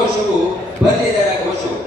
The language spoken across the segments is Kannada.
ಸಂತೋಷವು ಬಲ್ಲಿದರ ಘೋಷವು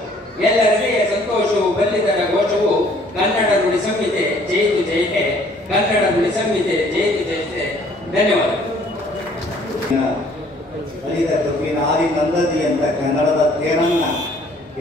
ಎಲ್ಲರಲ್ಲಿಯ ಸಂತೋಷವು ಬಲ್ಲಿದರ ಘೋಷವು ಕನ್ನಡ ನುಡಿ ಸಂಹಿತೆ ಜಯಿತು ಜಯತೆ ಕನ್ನಡ ನುಡಿ ಸಂಹಿತೆ ಜಯಿತು ಜಯತೆ. ಧನ್ಯವಾದ. ಅಲಿದ ಕವಿನ ಆದಿ ನಂದದಿ ಅಂತ ಕನ್ನಡದ ತೇರನ್ನ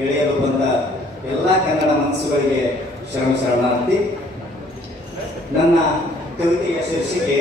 ಎಳೆಯಲು ಬಂದ ಎಲ್ಲ ಕನ್ನಡ ಮನಸ್ಸುಗಳಿಗೆ ಶರಣಾರ್ಥಿ. ನನ್ನ ಕವಿತೆಯ ಶೀರ್ಷಿಕೆ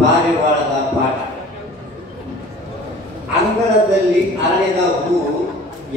ಪಾರಿವಾಳದ ಪಾಠ. ಅಂಗಳದಲ್ಲಿ ಅರಳಿದ ಹೂವು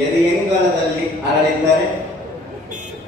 ಎದೆಯಂಗಳದಲ್ಲಿ ಅರಳಿದ್ದರೆ,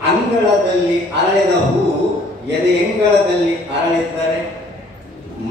ಅಂಗಳದಲ್ಲಿ ಅರಳಿದ ಹೂವು ಎದೆಯಂಗಳದಲ್ಲಿ ಅರಳಿದ್ದರೆ,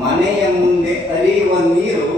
ಮನೆಯ ಮುಂದೆ ಹರಿಯುವ ನೀರು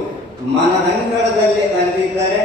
ಮನದಂಗಳದಲ್ಲಿ ಹರಿದಿದ್ದರೆ,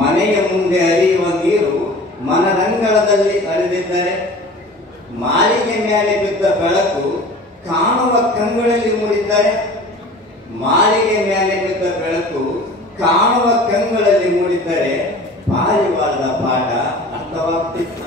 ಮನೆಯ ಮುಂದೆ ಹರಿಯುವ ನೀರು ಮನದಂಗಳದಲ್ಲಿ ಹರಿದಿದ್ದರೆ, ಮಾಳಿಗೆ ಮೇಲೆ ಬಿದ್ದ ಬೆಳಕು ಕಾಣುವ ಕಂಗಳಲ್ಲಿ ಮೂಡಿದ್ದರೆ, ಮಾಳಿಗೆ ಮೇಲೆ ಬಿದ್ದ ಬೆಳಕು ಕಾಣುವ ಕಂಗಳಲ್ಲಿ ಮೂಡಿದ್ದರೆ ಪಾರಿವಾಳದ ಪಾಠ ಅರ್ಥವಾಗ್ತಿತ್ತು.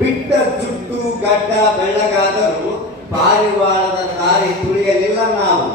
ಬಿಟ್ಟ ಜುಟ್ಟು ಗಡ್ಡ ಬೆಳ್ಳಗಾದರೂ ಪಾರಿವಾಳದ ದಾರಿ ತುಳಿಯಲಿಲ್ಲ ನಾವು.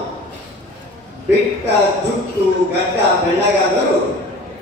ಬಿಟ್ಟ ಜುಟ್ಟು ಗಡ್ಡ ಬೆಳ್ಳಗಾದರೂ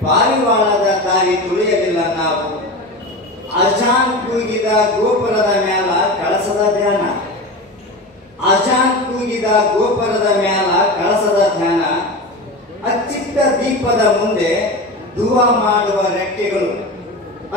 ಪಾರಿವಾಳದ ದಾರಿ ತುಳಿಯಲಿಲ್ಲ ನಾವು. ಅಜಾನ್ ಕೂಗಿದ ಗೋಪುರದ ಮ್ಯಾಲ ಕಳಸದ ಧ್ಯಾನ, ಅಜಾನ್ ಕೂಗಿದ ಗೋಪುರದ ಮ್ಯಾಲ ಕಳಸದ ಧ್ಯಾನ. ಅಚ್ಚಿಟ್ಟ ದೀಪದ ಮುಂದೆ ದುವಾ ಮಾಡುವ ರೆಕ್ಕೆಗಳು,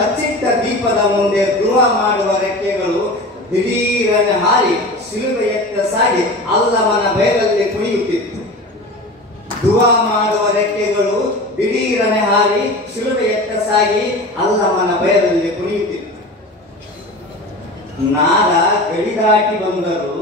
ಅಚ್ಚಿಟ್ಟ ದೀಪದ ಮುಂದೆ ದುವಾ ಮಾಡುವ ರೆಕ್ಕೆಗಳು ದಿಢೀರನೆ ಹಾರಿ ಶಿಲುಬೆಯತ್ತ ಸಾಗಿ ಅಲ್ಲಮನ ಬಯಲಲ್ಲಿ ಕುಣಿಯುತ್ತಿತ್ತು. ದುವಾ ಮಾಡುವ ರೆಕ್ಕೆಗಳು ದಿಢೀರನೆ ಹಾರಿ ಶಿಲುಬೆಯತ್ತ ಸಾಗಿ ಅಲ್ಲಮನ ಬಯಲಲ್ಲಿ ಕುಣಿಯುತ್ತಿತ್ತು. ನಾದ ಗಡಿದಾಟಿ ಬಂದರು,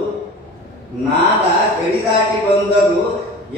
ನಾದ ಗಡಿದಾಟಿ ಬಂದರು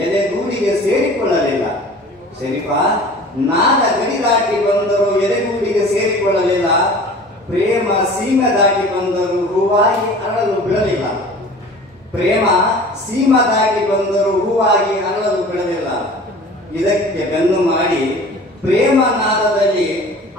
ಎದೆಗೂಡಿಗೆ ಸೇರಿಕೊಳ್ಳಲಿಲ್ಲ. ಶರೀಫ, ನಾದ ಗಡಿದಾಟಿ ಬಂದರು ಎದೆಗೂಡಿಗೆ ಸೇರಿಕೊಳ್ಳಲಿಲ್ಲ. ಪ್ರೇಮ ಸೀಮೆ ದಾಟಿ ಬಂದರು ಹೂವಾಗಿ ಅರಳಲು ಬಿಡಲಿಲ್ಲ. ಪ್ರೇಮ ಸೀಮೆ ದಾಟಿ ಬಂದರು ಹೂವಾಗಿ ಅರಳಲು ಬಿಡಲಿಲ್ಲ. ಇದಕ್ಕೆ ಬೆನ್ನು ಮಾಡಿ ಪ್ರೇಮ ನಾದದಲ್ಲಿ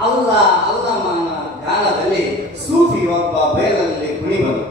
ಅಲ್ಲ ಅಲ್ಲಮನ ಗಾನದಲ್ಲಿ ಸೂಫಿ ಒಬ್ಬ ಬಯಲಲ್ಲಿ ಕುಣಿಬರು.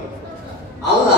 ಅಲ್ಲ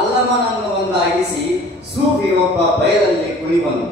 ಅಲ್ಲಮನನ್ನು ಒಂದಾಗಿಸಿ ಸೂಫಿ ಒಬ್ಬ ಬಯಲಲ್ಲಿ ಕುಣಿಬನು.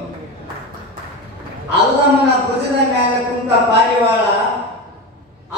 ಅಲ್ಲಮನ ಭುಜದ ಮೇಲೆ ಕುಂತ ಪಾರಿವಾಳ,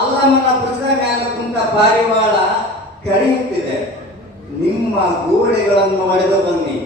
ಅಲ್ಲಮನ ಭುಜದ ಮೇಲೆ ಕುಂತ ಪಾರಿವಾಳ ಕರೆಯುತ್ತಿದೆ, ನಿಮ್ಮ ಗೋಡೆಗಳನ್ನು ಒಡೆದು ಬನ್ನಿ,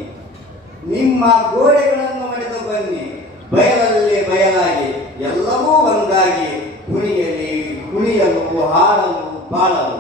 ನಿಮ್ಮ ಗೋಡೆಗಳನ್ನು ಒಡೆದು ಬನ್ನಿ. ಬಯಲಲ್ಲಿ ಬಯಲಾಗಿ ಎಲ್ಲವೂ ಒಂದಾಗಿ ಕುಣಿಯಲಿ ಕುಣಿಯಲು ಹಾಡಲು ಬಾಳಲು.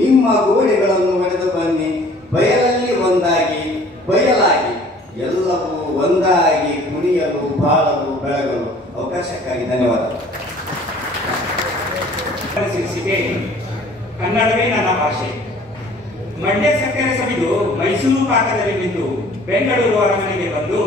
ನಿಮ್ಮ ಗೋಡೆಗಳನ್ನು ಒಡೆದು ಬನ್ನಿ, ಬಯಲಲ್ಲಿ ಒಂದಾಗಿ ಬಯಲಾಗಿ ಎಲ್ಲವೂ ಒಂದಾಗಿ ಕುಣಿಯಲು ಬಾಳಲು ಬೆಳಗಲು. ಅವಕಾಶಕ್ಕಾಗಿ ಧನ್ಯವಾದ. ಶೀರ್ಷಿಕೆ ಕನ್ನಡವೇ ನನ್ನ ಭಾಷೆ. ಮಂಡ್ಯ ಸಕ್ಕರೆ ಸವಿದು ಮೈಸೂರು ಪಾಕದಲ್ಲಿ ಬಿದ್ದು ಬೆಂಗಳೂರು ಅರಮನೆಗೆ ಬಂದು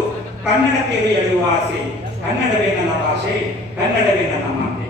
ಕನ್ನಡಕ್ಕೆ ಎಳೆಯುವ ಆಸೆ. ಕನ್ನಡವೇ ನನ್ನ ಭಾಷೆ, ಕನ್ನಡವೇ ನನ್ನ ಮಾತೆ.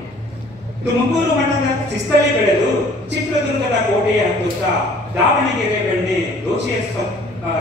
ತುಮಕೂರು ಮಠದ ಶಿಸ್ತಲ್ಲಿ ಬೆಳೆದು ಚಿತ್ರದುರ್ಗದ ಕೋಟೆಯ ಹತ್ತುತ್ತಾ ದಾವಣಗೆರೆ ಬೆಣ್ಣೆ ದೋಷೆಯ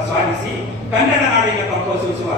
ಸ್ವಾದಿಸಿ ಕನ್ನಡ ನಾಡಿನ ಕಪ್ಪ ಸೂಸುವ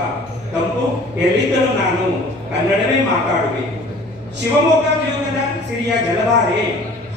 ತಂಪು ಎಲ್ಲಿದ್ದರೂ ನಾನು ಕನ್ನಡವೇ ಮಾತಾಡುವೆ. ಶಿವಮೊಗ್ಗ ಜೀವನದ ಸಿರಿಯ ಜಲಧಾರೆ,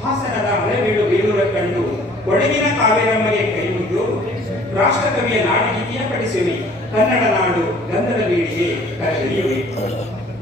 ಹಾಸನದ ಹಳೆಬೀಡು ಬೇಲೂರ ಕಂಡು ಕೊಡಗಿನ ಕಾವೇರಮ್ಮಗೆ ಕೈ ಮುಗಿದು ರಾಷ್ಟ್ರಕವಿಯ ನಾಡಗೀತೆಯ ಪಡಿಸುವೆ. ಕನ್ನಡ ನಾಡು ಗಂಧದ ಬೀಡಿಗೆ ಕರೆದೊಯ್ಯುವೆ.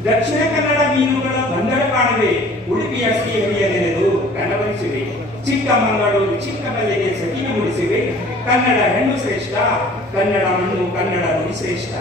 ದಕ್ಷಿಣ ಕನ್ನಡ ಮೀನುಗಳ ಬಂದರ ಕಾಣುವೆ, ಉಡುಪಿಯ ಶ್ರೀಹರಿಯ ನೆನೆದು ಕನವರಿಸುವೆ. ಚಿಕ್ಕಮಗಳೂರು ಚಿಕ್ಕಮಲ್ಲಿಗೆ ಸಖಿನ ಮುಡಿಸುವೆ. ಕನ್ನಡ ಹೆಣ್ಣು ಶ್ರೇಷ್ಠ, ಕನ್ನಡ ಮಣ್ಣು ಕನ್ನಡ ನುಡಿ ಶ್ರೇಷ್ಠ.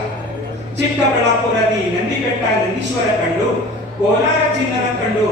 ಚಿಕ್ಕಬಳ್ಳಾಪುರದಿ ನಂದಿಬೆಟ್ಟ ನಂದೀಶ್ವರ ಕಂಡು, ಕೋಲಾರ ಚಿನ್ನದ ಕಂಡು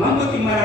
ಮಂಗುತಿಮ್ಮನ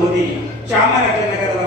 ಓದಿ ಚಾಮರಾಜನಗರದ